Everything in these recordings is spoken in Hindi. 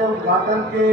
उद्घाटन के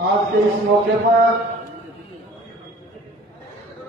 आज के इस मौके पर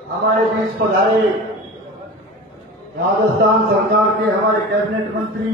हमारे बीच पधारे राजस्थान सरकार के हमारे कैबिनेट मंत्री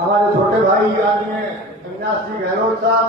हमारे छोटे भाई आदरणीय अविनाश जी गहलोत साहब,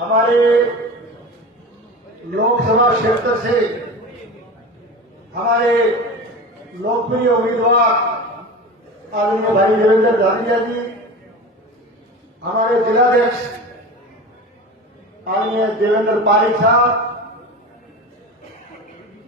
हमारे लोकसभा क्षेत्र से हमारे लोकप्रिय उम्मीदवार आदरणीय भाई देवेंद्र झाड़िया जी, हमारे जिलाध्यक्ष आदरणीय देवेंद्र पारिक साहब,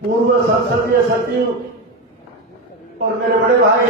पूर्व संसदीय सचिव और मेरे बड़े भाई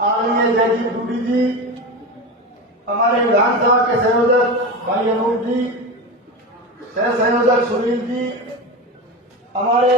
आदरणीय जयदीप डूडी जी, हमारे विधानसभा के संयोजक भाई अनूप जी, सह संयोजक सुनील जी, हमारे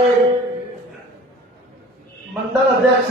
मंडल अध्यक्ष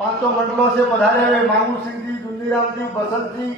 पांचों मंडलों से पधारे हुए मामू सिंह जी, दुंदीराम जी, बसंत जी,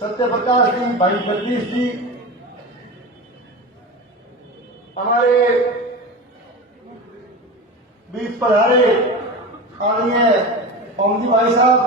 सत्य प्रकाश जी, भाई जगदीश जी, हमारे बीच पधारे आदरणीय ओम जी भाई साहब,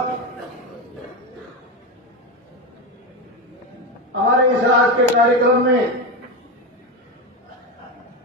हमारे इस आज के कार्यक्रम में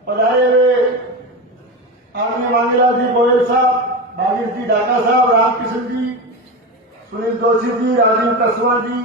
पधारे हुए आदरणीय मांगीलाल जी गोयल साहब, भागीर जी ढाका साहब, रामकृष्ण जी, सुनील जोशी जी, राजीव कसवा जी,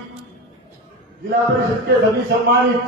जिला परिषद के सभी सम्मानित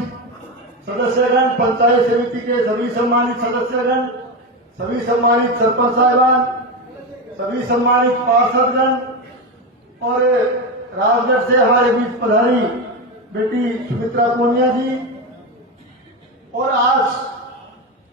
सदस्यगण, पंचायत समिति के सभी सम्मानित सदस्यगण, सभी सम्मानित सरपंच साहिबान, सभी सम्मानित पार्षदगण और राजगढ़ से हमारे बीच पधारी बेटी सुमित्रा पूनिया जी। और आज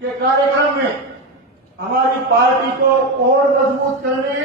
के कार्यक्रम में हमारी पार्टी को और मजबूत करने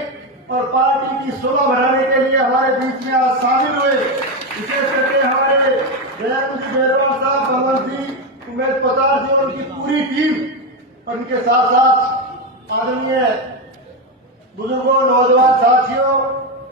और पार्टी की शोभा बढ़ाने के लिए हमारे बीच में आज शामिल हुए विशेष करके हमारे जयंत जी बेरवाल साहब, कमल जी, उमेश पतार जी और उनकी पूरी टीम और उनके साथ साथ आदरणीय बुजुर्गों, नौजवान साथियों,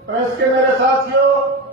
प्रेस के मेरे साथियों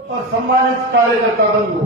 और सम्मानित कार्यकर्ता बंधु,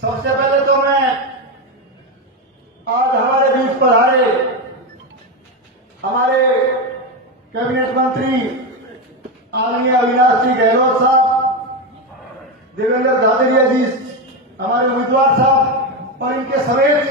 सबसे पहले तो मैं आज हमारे बीच पधारे हमारे कैबिनेट मंत्री आदरणीय अविनाश जी गहलोत साहब, देवेंद्र झाड़िया जी, हमारे उम्मीदवार साहब और इनके समेत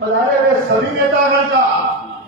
पधारे हुए सभी नेतागण का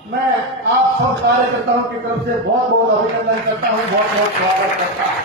मैं आप सब कार्यकर्ताओं की तरफ से बहुत बहुत अभिनंदन करता हूं, बहुत बहुत स्वागत करता हूं।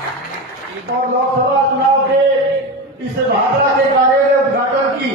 और लोकसभा चुनाव के इस भागरा के कार्यालय उद्घाटन की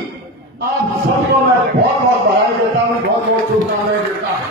आप सबको मैं बहुत बहुत बधाई देता हूं, बहुत बहुत शुभकामनाएं देता हूं।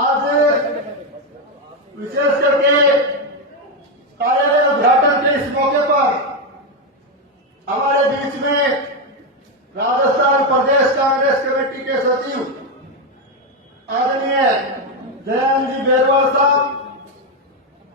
आज विशेष करके कार्यालय उद्घाटन के इस मौके पर हमारे बीच में राजस्थान प्रदेश कांग्रेस कमेटी के सचिव आदरणीय जयंत जी बेरवाल साहब,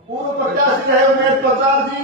पूर्व प्रत्याशी रहे उमेश पतार जी,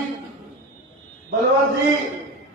बलवंत जी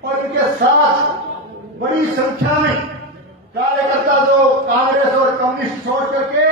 और इनके साथ बड़ी संख्या में कार्यकर्ता जो कांग्रेस और कम्युनिस्ट छोड़ करके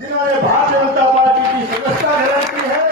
जिन्होंने भारतीय जनता पार्टी की सदस्यता ग्रहण की है,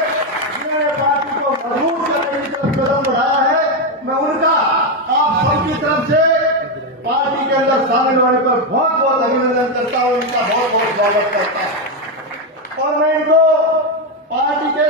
जिन्होंने पार्टी को मजबूत करने की तरफ कदम बढ़ाया है, मैं उनका आप सबकी तरफ से पार्टी के अंदर शामिल होने पर बहुत बहुत अभिनंदन करता हूं, इनका बहुत बहुत स्वागत करता हूं। और मैं इनको पार्टी के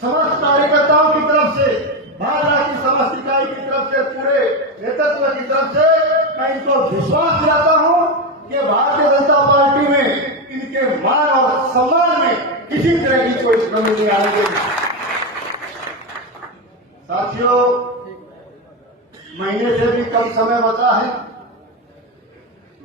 समस्त कार्यकर्ताओं की तरफ से, भाजपा की समस्त इकाई की तरफ से, पूरे नेतृत्व की तरफ से मैं इनको विश्वास दिलाता हूं कि भारतीय जनता पार्टी में इनके मान और सम्मान में किसी तरह की कोई कमी नहीं आने देगी। साथियों, महीने से भी कम समय बचा है,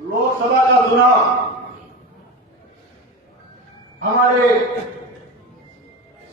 लोकसभा का चुनाव हमारे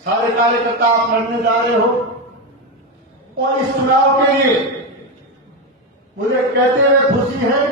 सारे कार्यकर्ता आप लड़ने जा रहे हो और इस चुनाव के लिए मुझे कहते हुए खुशी है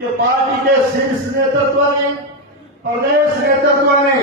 कि पार्टी के शीर्ष नेतृत्व ने, प्रदेश नेतृत्व ने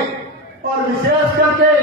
और विशेष करके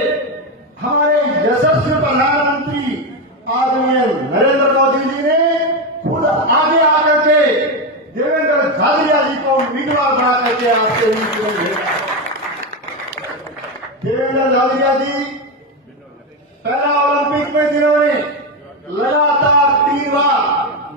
हमारे यशस्वी प्रधानमंत्री आदरणीय नरेंद्र मोदी जी ने खुद आगे आकर के देवेंद्र झाझड़िया जी को उम्मीदवार बना करके आपसे देवेंद्र झाझड़िया जी पहला ओलंपिक में जिन्होंने लगातार 3 बार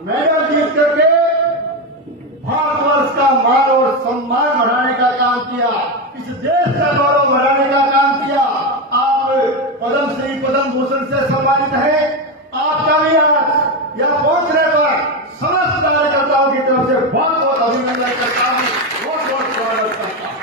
मेडल जीत करके भारतवर्ष का मान और सम्मान बढ़ाने का काम किया, इस देश का गौरव बढ़ाने का काम किया। आप पद्मश्री पद्म भूषण से सम्मानित हैं। आपका भी आज यह पहुंचने पर समस्त कार्यकर्ताओं की तरफ से बहुत बहुत अभिनंदन करता हूं, बहुत बहुत स्वागत करता हूं।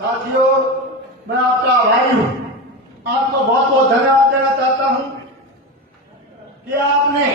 साथियों, मैं आपका आभारी हूं, आपको बहुत बहुत धन्यवाद देना चाहता हूं कि आपने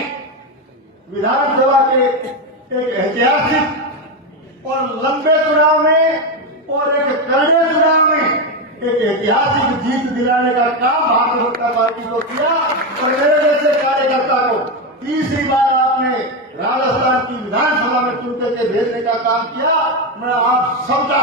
विधानसभा के एक ऐतिहासिक और लंबे चुनाव में और एक कड़े चुनाव में एक ऐतिहासिक जीत दिलाने का काम भारतीय जनता पार्टी को किया और मेरे जैसे कार्यकर्ता को तीसरी बार आपने राजस्थान की विधानसभा में चुन करके भेजने का काम किया। मैं आप सबका,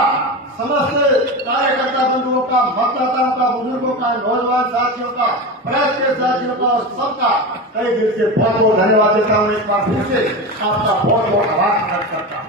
समस्त कार्यकर्ता बंधुओं का, मतदाताओं का, बुजुर्गों का, नौजवान साथियों का, प्रेस के साथियों का और सबका कई दिल से बहुत बहुत धन्यवाद देता हूँ। एक बार फिर से आपका बहुत बहुत आभार व्यक्त करता हूँ।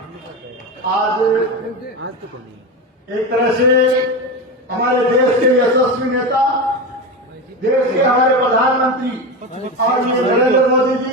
आज एक तरह से हमारे देश के यशस्वी नेता, देश के हमारे प्रधानमंत्री आदरणीय नरेंद्र मोदी जी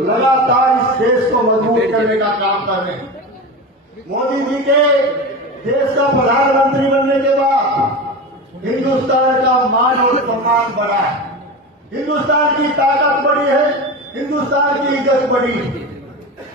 लगातार इस देश को मजबूत करने का काम कर रहे हैं। मोदी जी के देश का प्रधानमंत्री बनने के बाद हिंदुस्तान का मान और सम्मान बढ़ा है, हिंदुस्तान की ताकत बढ़ी है, हिंदुस्तान की इज्जत बढ़ी है।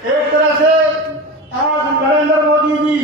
एक तरह से आज नरेंद्र मोदी जी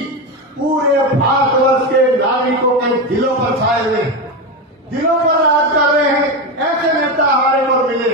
पूरे भारतवर्ष के नागरिकों के दिलों पर छाए हुए, दिलों पर राज कर रहे हैं। ऐसे नेता हमारे को मिले।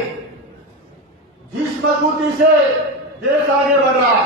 जिस मजबूती से देश आगे बढ़ रहा,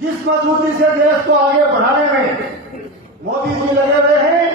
जिस मजबूती से देश को आगे बढ़ाने में मोदी जी लगे हुए हैं,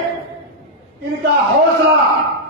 इनका हौसला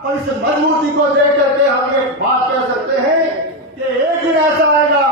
और इस मजबूती को देख करके हम एक बात कह सकते हैं कि एक दिन ऐसा आएगा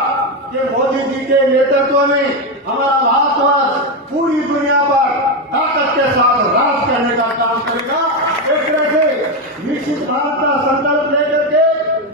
कि मोदी जी के नेतृत्व में हमारा भारतवर्ष पूरी दुनिया पर ताकत के साथ राज करने का काम करेगा। एक तरह से विकसित भारत का संकल्प लेकर के,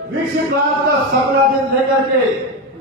विकसित भारत का सपना दिन लेकर के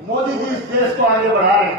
मोदी जी इस देश को आगे बढ़ा रहे हैं।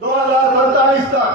2047 तक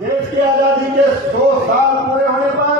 देश की आजादी के 100 साल पूरे होने पर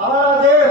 हमारा देश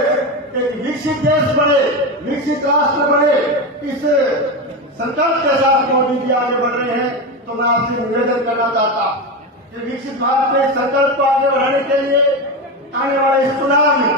एक विकसित देश बने, विकसित राष्ट्र बने, इस संकल्प के साथ मोदी जी आगे बढ़ रहे हैं। तो मैं आपसे निवेदन करना चाहता हूं कि विकसित भारत में संकल्प को आगे बढ़ाने के लिए आने वाले इस चुनाव में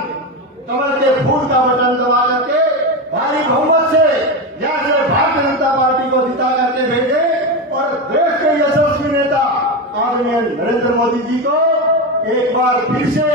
कमल के फूल का बटन दबा करके भारी बहुमत से यहाँ से भारतीय जनता पार्टी को जिता करके भेजे और देश के यशस्वी नेता आदरणीय नरेंद्र मोदी जी को एक बार फिर से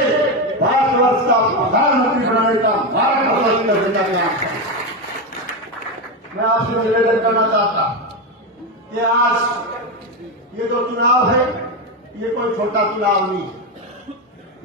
भारतवर्ष का प्रधानमंत्री बनाने का मार्ग प्रशस्त करने का काम करें। मैं आपसे निवेदन करना चाहता कि आज ये जो चुनाव है, ये कोई छोटा चुनाव नहीं है।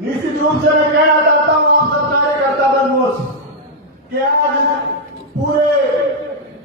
निश्चित रूप से मैं कहना चाहता हूं आप सब कार्यकर्ता बंधुओं से कि आज पूरे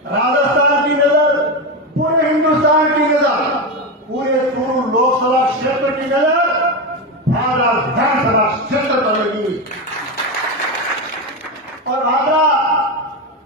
राजस्थान की नजर, पूरे हिंदुस्तान की नजर, पूरे चूरू लोकसभा क्षेत्र की नजर भादरा विधानसभा क्षेत्र पर लगी और भादरा,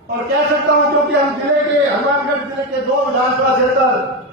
और कह सकता हूं क्योंकि हम जिले के, हनुमानगढ़ जिले के 2 विधानसभा क्षेत्र,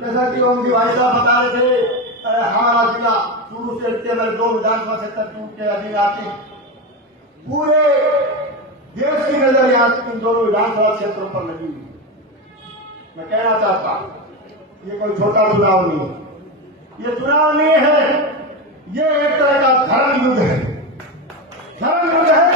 जैसा कि ओम जी भाई साहब बता रहे थे, हमारा जिला चूरू से के मेरे 2 विधानसभा क्षेत्र चूरू के अधीन आते हैं। पूरे देश की नजर यहाँ इन दोनों विधानसभा क्षेत्रों पर लगी हुई। मैं कहना चाहता हूं ये कोई छोटा चुनाव नहीं है, ये चुनाव नहीं है, ये एक तरह का धर्म युद्ध है, धर्म युद्ध है।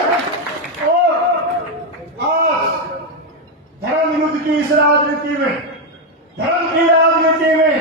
और आज धर्म युद्ध की इस राजनीति में, धर्म की राजनीति में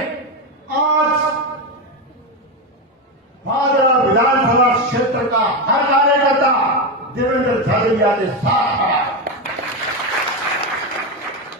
आज भादरा विधानसभा क्षेत्र का हर कार्यकर्ता देवेंद्र झाझड़िया के साथ खड़ा है।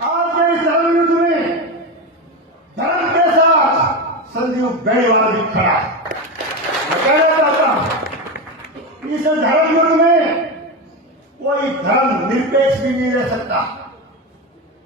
आज के इस धर्म युद्ध में धर्म के साथ संजीव बेनीवाल भी खड़ा है। मैं कहना चाहता हूं इस धर्म युद्ध में कोई धर्म निरपेक्ष भी नहीं रह सकता,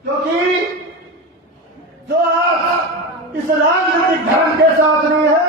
क्योंकि जो आज इस राजनीतिक धर्म के साथ नहीं है,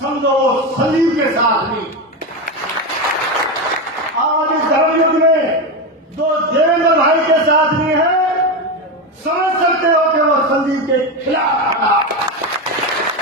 समझो सलीम के साथ नहीं। आज इस धर्म युद्ध में जो देवेंद्र भाई के साथ नहीं है, समझ सकते हो कि वो संदीप के खिलाफ खड़ा।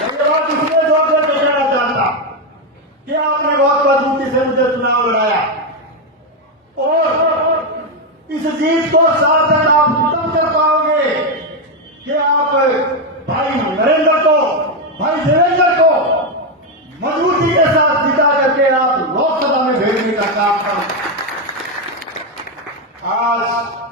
धन्यवाद। इसलिए जोर देकर कहना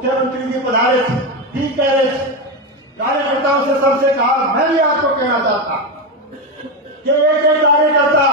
मुख्यमंत्री जी पधारे थे, ठीक कह रहे थे। कार्यकर्ताओं से सबसे कहा, मैं भी आपको कहना चाहता कि एक एक कार्यकर्ता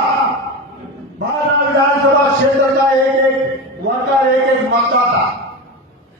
भाजपा विधानसभा क्षेत्र का एक एक वर्कर, एक एक मतदाता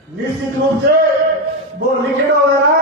निश्चित रूप से वो लिखित हो गया ना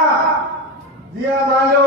जी। आप मान लो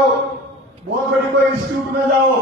बहुत बड़ी कोई इंस्टीट्यूट में जाओ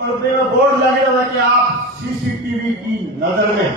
और बोर्ड लगे हुआ कि आप सीसीटीवी की नजर में,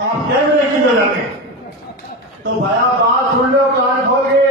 आप कैमरे की नजर में, तो भाया बात सुन लो, कान खोल के,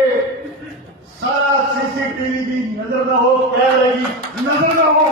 सारा सीसीटीवी की नजर में हो, कैमरे की नजर में हो,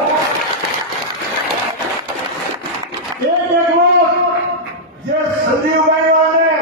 एक एक वोट ये संजीव भाई ने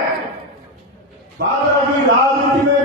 भारत की राजनीति में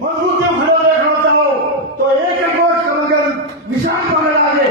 मजबूती खड़ा देखना चाहो तो एक एक वोट कमल निशान पर आगे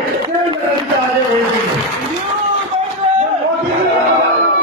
मोदी जी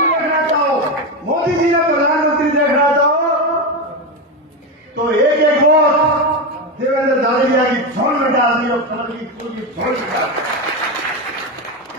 देखना चाहो, मोदी जी ने प्रधानमंत्री देखना चाहो तो एक एक वोट देवेंद्र झाड़िया की झोल में डाल दी और कमल की फूल की झोल में डाल दी।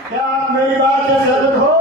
क्या आप मेरी बात से सहमत हो?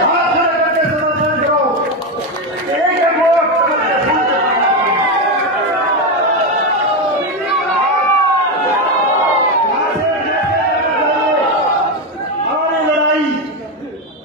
हाथ खड़े करके समर्थन करो। एक एक वोट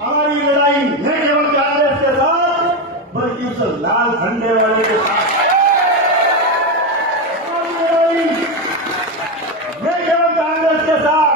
हमारी लड़ाई न केवल कांग्रेस के साथ बल्कि उस लाल झंडे वाले के साथ, न केवल कांग्रेस के साथ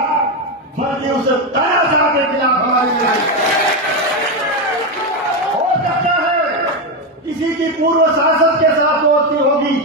बल्कि उस तानाशाह के खिलाफ हमारी लड़ाई। हो सकता है किसी की पूर्व सांसद के साथ दोस्ती होगी,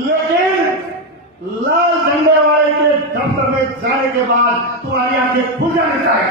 लेकिन लाल झंडे वाले के दफ्तर में जाने के बाद तुम्हारी आंखें खुल जानी चाहिए।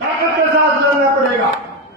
ताकत के साथ लड़ना पड़ेगा,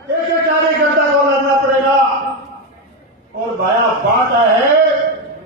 एक एक कार्यकर्ता को लड़ना पड़ेगा। और भाया बात है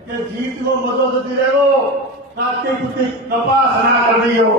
कि जीत को मदद दिले वो काटी कुटी कपास ना कर दी हो,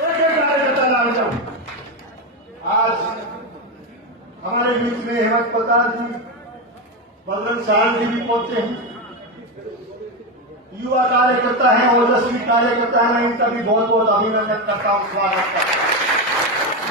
एक एक कार्यकर्ता लड़ जाओ। आज हमारे बीच में हेमंत प्रकाश जी, बलवंत साहब जी भी पहुंचे हैं, युवा कार्यकर्ता हैं, ओजस्वी कार्यकर्ता हैं, इनका भी बहुत बहुत अभिनंदन करता हूं, स्वागत करता हूं।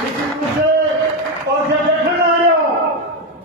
निश्चित रूप से और देखना आ रहे हो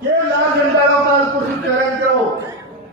ये लाल झंडा का पास कुछ चैलेंज करो।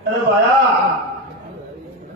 अरे भाया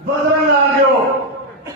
बजरंग आ गयो,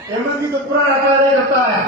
हेमंत जी तो पुराना कार्यकर्ता है।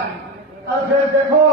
अब फिर देखो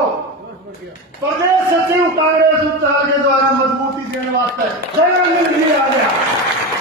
प्रदेश सचिव कांग्रेस उपचार के द्वारा मजबूती देने वास्ते जयनंदन जी आ गया,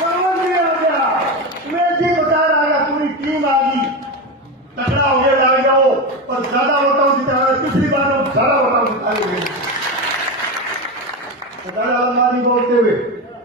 बलवंत जी आ गया, उमेश जी प्रचार आ गया, पूरी टीम आ गई, तगड़ा हो गया लड़ जाओ और ज्यादा वोटों जिता, पिछली बार ज्यादा वोटों जिताएंगे। ज्यादा लंबा नहीं बोलते हुए,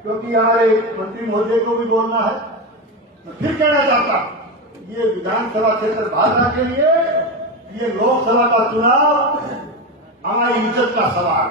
क्योंकि हमारे मंत्री महोदय को भी बोलना है, मैं फिर कहना चाहता ये विधानसभा क्षेत्र भाजपा के लिए, ये लोकसभा का चुनाव हमारी इज्जत का सवाल।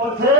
और थे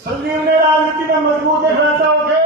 संजीव ने राजनीति में मजबूत देखना चाहोगे,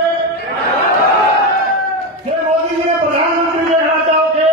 थे मोदी जी ने प्रधानमंत्री देखना चाहोगे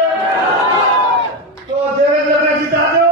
तो देवेंद्र ने जिता दो,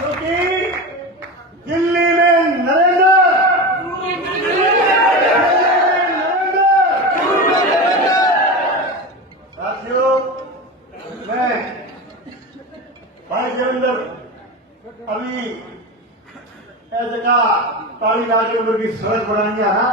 क्योंकि दिल्ली में नरेंद्र, साथियों मैं भाई देवेंद्र अभी जगह ताली लाके उनकी सड़क बनानी है ना,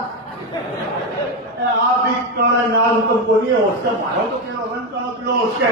आप भी कड़ा नाम हुक्म को नहीं है उसका मारो तो क्या उसके,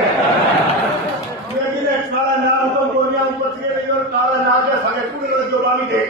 लेकिन काला नाम हुक्म को नहीं बच गए और काला ना के सगे पूरे जो बानी देख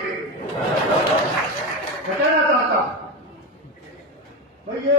कहना चाहता भाई ये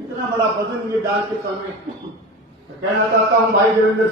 इतना बड़ा वजन ये डाल के समय कहना चाहता हूं भाई देवेंद्र,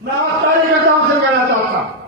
मैं आप कार्यकर्ताओं से कहना चाहता हूं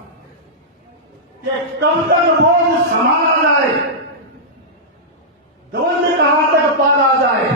कि कब तक बोझ संभाला जाए, द्वंद्व कहां तक पाला जाए,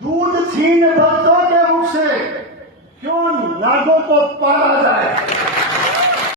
दूध छीन बच्चों के मुख से क्यों नागों को पाला जाए।